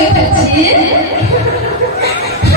बैठल छी।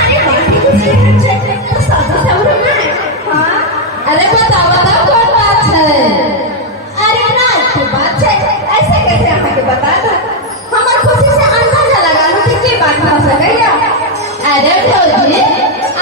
अरे बाटी कुछ है तो सादा सावरा में हां अरे बताओ बताओ कौन बात है। अरे ना की बात है ऐसे कैसे आके बता दो हमर खुशी से अंदाजा लगा लो कि के बात हो सकैया। अरे भौजी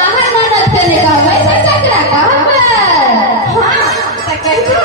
आहा ननद के निकाबै से ककरा कहबै। हां त कहियो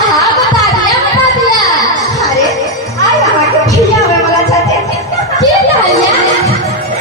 हां बता दिया। अरे आई आहा के भैया आवे वाला छथे। की भैया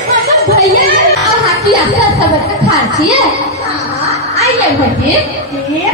मतलब भैया आहा की आशा सब खान छिए। हां आइए भौजी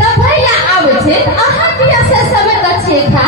तो भैया आबै छै त आहा की आशा सब छिए खा।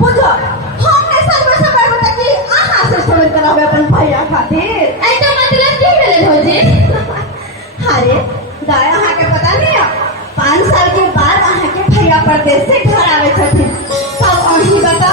बुझो हम ने सब बता कि आहा से समझ करावे अपन भैया खातिर। ऐसा मतलब की भेले भौजी। अरे दाया आहा के पता नहीं है 5 साल के बाद आहा के भैया परदेश से घर आवे छथिन तब अही बता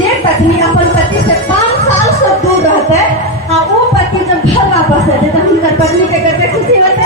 जे पत्नी अपन पति से 5 साल से दूर रहते आ वो पति जब घर वापस आते तो उनकर पत्नी के करते खुशी होते।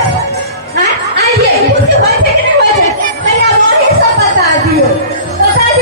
आइए खुशी होय छै कि नहीं होय छै भैया वही सब बता दियो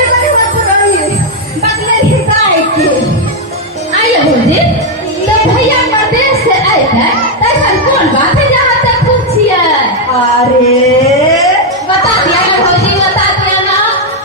कनी मत रहिए बदले हिसाब के। आइए भौजी तो भैया परदेश से आए हैं तखन कौन बात है जहाँ तक खुश छिए। अरे बता दिया ना भौजी बता दिया ना।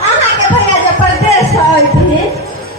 आहा के भैया जब परदेश से आए थे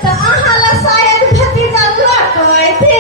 तो आहा ला शायद भतीजा लौट आए थे।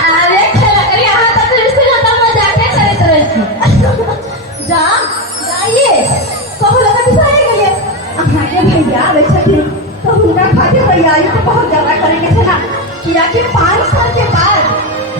अरे खेला करी आहा तो रिश्ते नाता मजाक करत रहे छी। जाइए कहू लगा बिसाए गेलिए आहा के भैया आवे छथिन तो हुनका खातिर तैयारी तो बहुत ज्यादा करे के छला किया कि 5 साल के बाद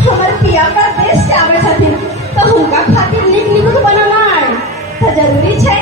हमर पिया परदेश से आवे छथिन तो हुनका खातिर नीक बनाना तो जरूरी छै।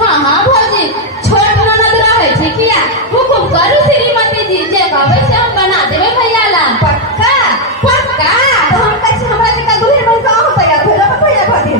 हाँ भौजी छोट ननद रहे छै किया हुकुम करू श्रीमती जी जे कहबै से हम बना देबै भैया ला। पक्का पक्का तो हम कैसे हमरा के दुल्हन बन का हो तैयार हो जाबे भैया खातिर।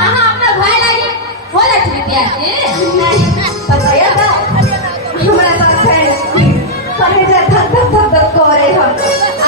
आहा अपना भाई लागी हो जात बिटिया के नहीं पता है बा हमरा साथ है कलेजा धक धक करे हम।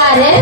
अरे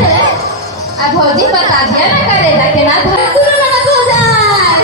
अब भौजी बता दिया ना करेला के ना धर ना हो जाए।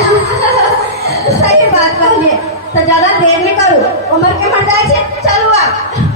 सही बात कहलिए तो ज्यादा देर नहीं करू उम्र के मर जाए छे चलू अब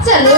चलो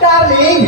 डार्लिंग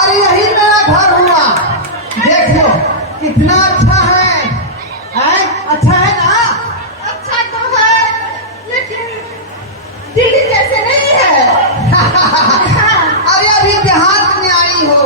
अरे यही मेरा घर हुआ देख लो कितना अच्छा है अच्छा है ना। अच्छा तो है लेकिन दिल्ली जैसे नहीं है। अरे अभी देहात में आई हो।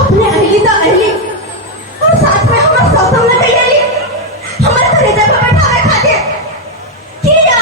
अपने अहली तो अहली और साथ में हमारे सौतम लगे अहली हमारे कलेजा पे बैठावे खातिर किया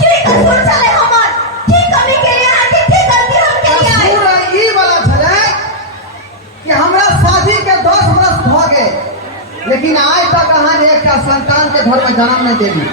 की कसूर चले हमर की कमी के लिए आके की गलती हम के लिए आए। पूरा ई वाला छले कि हमरा शादी के 10 वर्ष भ गए लेकिन आज तक अहाँ एक संतान के घर में जन्म नहीं देली।